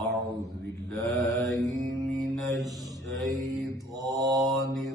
أعوذ بالله من الشيطان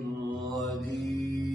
الرجيم.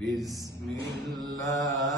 بسم الله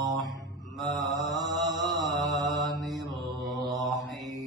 الرحمن الرحيم.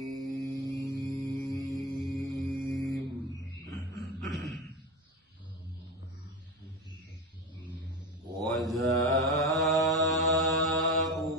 وجاءوا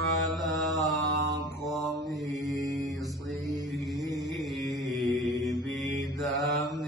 على قميصه بدم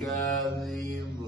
كذب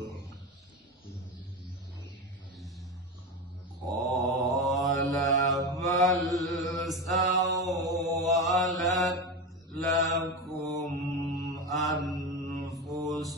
قال بل سولت لكم أنفسكم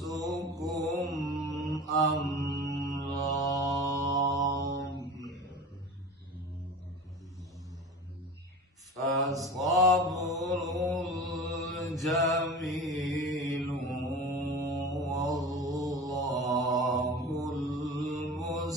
فصبر جميل والله المستعان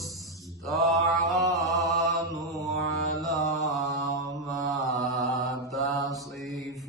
على ما تصفون.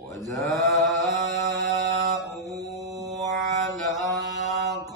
وجاءوا على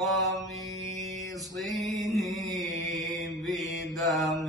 قميصه بدم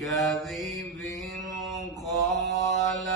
كذب قال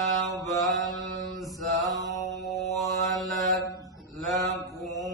بل سولت لكم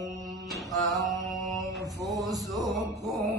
أنفسكم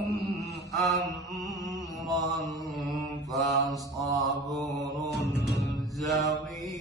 أمرا فصبر جميل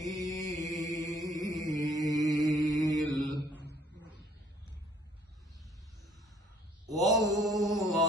والله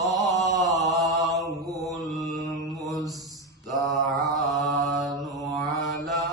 المستعان على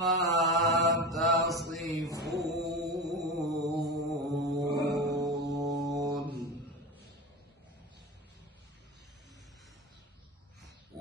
ما تصفون.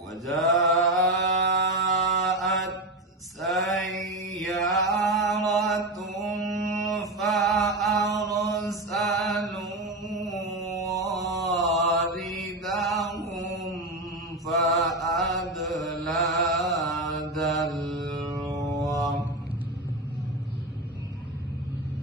وجاءت سيارة فأرسلوا واردهم فأدلى دلوه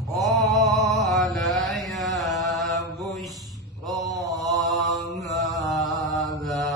قال يا بشرى هذا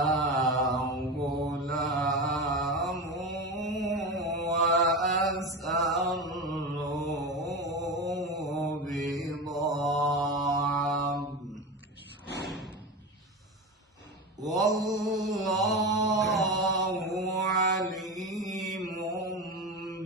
غلام وأسروا بضاعة والله عليم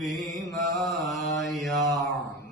بما يعملون.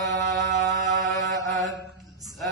وجاءت سيارة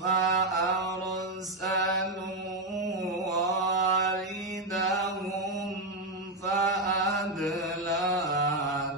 فأرسلوا واردهم فأدلى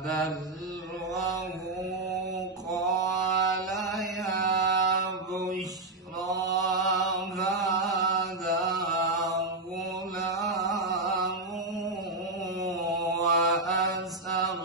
دلوه قال يا بشرى هذا غلام وأسروا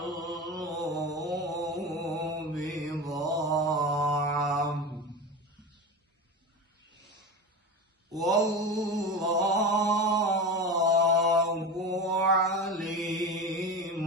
بضاعة والله عليم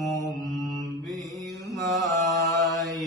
بما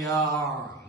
يعملون.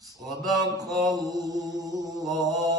صدق الله